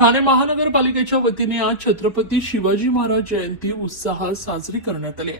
ठाणे महानगरपालिकेच्या वतीने आज छत्रपती शिवाजी महाराज जयंती उत्साहात साजरी करण्यात आली.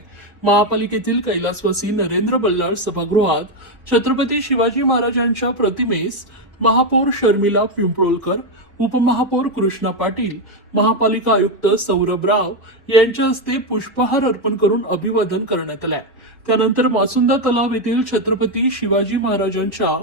महापालिकेतील कैलासवासी नरेंद्र बल्लाळ सभागृहात छत्रपती शिवाजी महाराजांच्या प्रतिमेस महापौर शर्मिला पिंपळोलकर, उपमहापौर कृष्णा पाटील, महापालिका आयुक्त सौरभ राव यांच्या हस्ते पुष्पहार अर्पण करून अभिवादन करण्यात आले. त्यानंतर मासुंदा तलाव येथील छत्रपती शिवाजी महाराजांच्या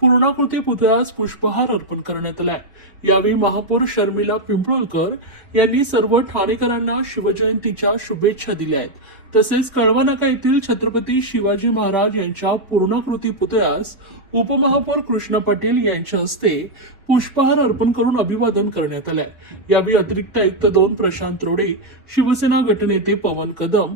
पूर्णाकृती पुतळ्यास पुष्पहार अर्पण करण्यात आलाय. यावेळी महापौर शर्मिला पिंपळोलकर यांनी सर्व ठाणेकरांना शिवजयंतीच्या शुभेच्छा दिल्या आहेत. तसेच कळवा येथील छत्रपती शिवाजी महाराज यांच्या पूर्णाकृती पुतळ्यास उपमहापौर कृष्णा पाटील यांच्या हस्ते पुष्पहार अर्पण करून अभिवादन करण्यात आलंय. यावेळी अतिरिक्त आयुक्त 2 प्रशांत रोडे, शिवसेना गटनेते पवन कदम,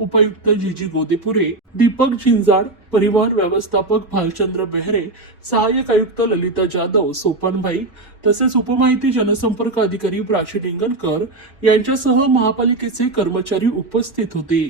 उपायुक्त जीजी गोदेपुरे, दीपक झिंजाड, परिवहन व्यवस्थापक भालचंद्र बेहरे, सहाय्यक आयुक्त ललिता जाधव, सोपानभाई तसेच उपमाहिती जनसंपर्क अधिकारी प्राची डिंगणकर यांच्यासह महापालिकेचे कर्मचारी उपस्थित होते.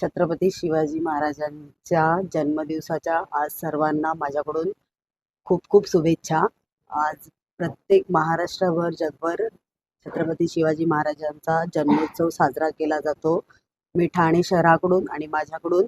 छत्रपती शिवाजी महाराजांच्या जन्मदिवसाच्या आज सर्वांना माझ्याकडून खूप खूप शुभेच्छा. आज प्रत्येक महाराष्ट्रभर, जगभर छत्रपती शिवाजी महाराजांचा जन्मोत्सव साजरा केला जातो. मी ठाणे शहराकडून आणि माझ्याकडून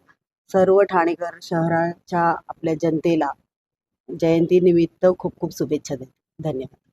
सर्व ठाणेकर शहराच्या आपल्या जनतेला जयंतीनिमित्त खूप खूप शुभेच्छा देते. धन्यवाद.